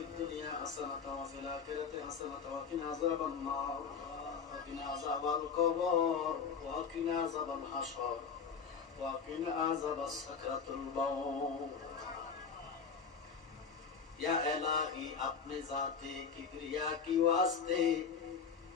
الدنيا حسنة وفي الآخرة حسنة وقنا عذاب النار وقنا عذاب القبر وقنا عذاب الحشر وقنا عذاب سكرة الموت या इलाही अपने जाते किबरिया की वास्ते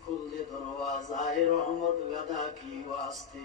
खुल दे दरवाज़ाए रहमत गदा की वास्ते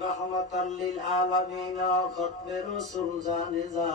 रहमतल लिल आलमीन खत्मे रसूल जाने जा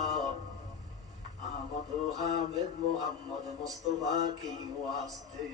अहमद हामिद मोहम्मद मुस्तफा की वास्ते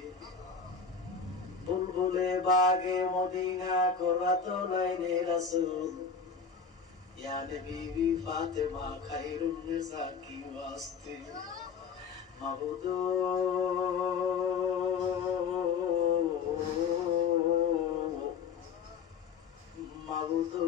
बुलबुले बागे मदीना कुर्रतुल लैने रसूल या नबी फातिमा खैरुन निसा की वास्ते मबूदो मबूदो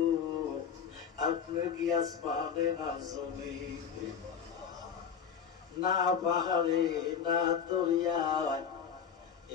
अपने की आसमाने ना ज़मीन ना पहाड़े ना दरिया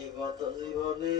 এগত জীবনে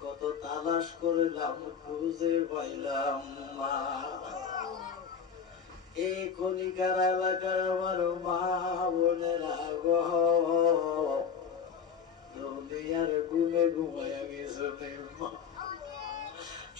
কত তালাশ করলাম খুঁজে পাইলাম না এই কলিকার এলাকার আমার মা বোনেরা গো দুনিয়ার ঘুমে ঘুমাইয়া গেছে মা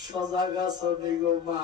সজাগ আছো গো মা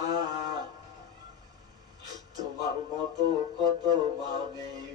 তোমার মতো কত মা নেই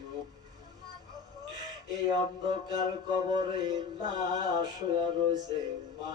এই অন্ধকার কবরে লাশ হয়ে রয়েছে মা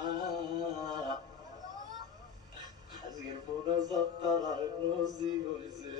আজকের মোনাজাত তার নসিব হয়েছে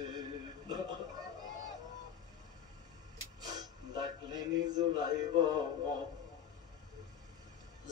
ডাকলে নিজুলাইব মন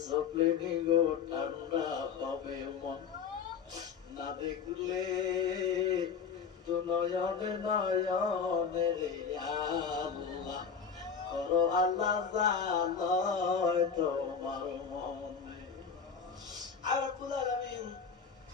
জপলে নিগো ঠান্ডা হবে মন না দেখলে দু নয়নে নয়নে রে আল্লাহ করো আল্লাহ জানয় তোমার মনে আল্লাহুল আলামিন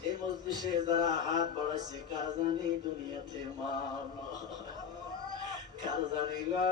এই মজলিসে যারা হাত বাড়াইছে কার জানি দুনিয়াতে মান কার জানি গো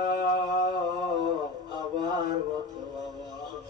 আবার কত আবার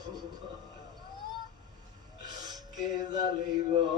কে জানি গো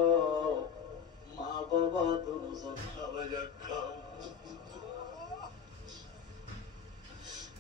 মা বাবা দুজন খাওয়া খাও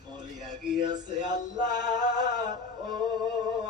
মরিয়া গিয়াছে আল্লাহ ও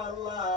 আল্লাহ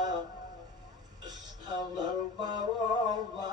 আমার বাবা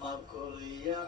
মাফ করিয়া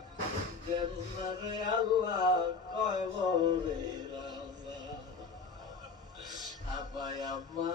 দেন রে আল্লাহ কবরে রাজা আব্বাই আম্মা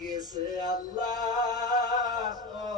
গেছে আল্লাহ ও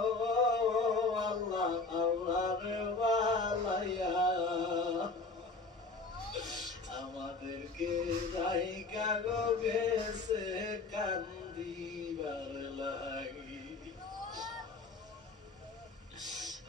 আল্লাহ আল্লাহরে বালাইয়া আমাদেরকে জায়গা গো গেছে কান্দিবার লাগি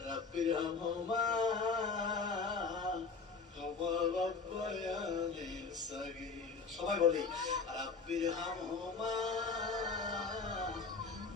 রাব্বির হামহুমা কামা রাব্বায়ানি সাগীর সবাই বলি রাব্বির হামহুমা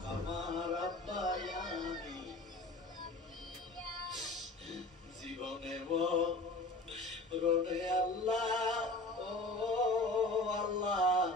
কামা রাব্বায়ানি জীবনে রনে আল্লাহ ও আল্লাহ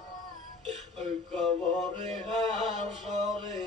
ওই কবরে হাসরে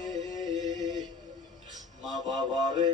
মা বাবারে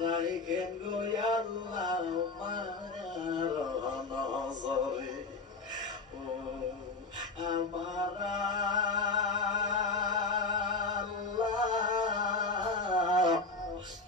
রাইখেন গো আল্লাহ মায়ার নজরে ও আমার আল্লাহ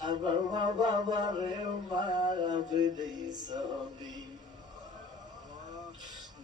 আমার মা বাবারে মাফ দিছনি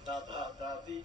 দাদা দাদি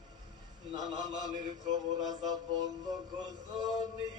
নানা নানির কবর আযাব বন্ধ করছনি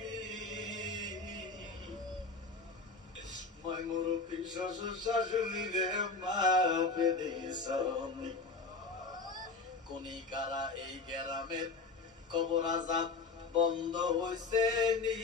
মাই মুরব্বী শ্বশুর শাশুড়ি রে মাফ দিছনি কোনি কারা এই গ্রামের কবর আযাব বন্ধ হইছে নি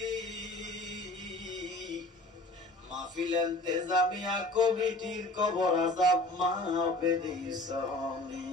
মাহফিল ইন্তেজামিয়া কমিটির কবর আযাব মাফ দিছনি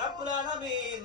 রব্বুল আলামিন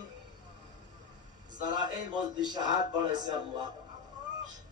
যারা এই মজলিসে হাত বাড়াইছে আল্লাহ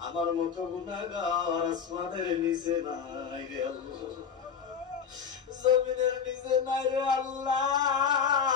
আমার মতো গুনাহগার আসমানের নিচে নাই রে আল্লাহ জমিনের নিচে নাই রে আল্লাহ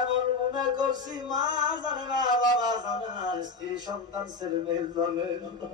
এমন গুনাহ করছি মা জানে না বাবা জানে না স্ত্রী সন্তান ছেলে মেয়ে জানে না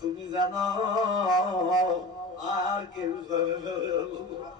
তুমি জানো আর কেউ জানে না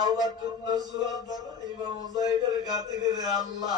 তাওবাতুন নসুহা দ্বারা ইমাম হুসাইনের খাতিরে আল্লাহ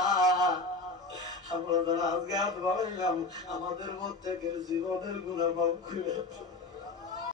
আমরা যারা আজকে হাত বাড়াইলাম আমাদের প্রত্যেকের জীবনের গুনাহ মাফ করে দাও।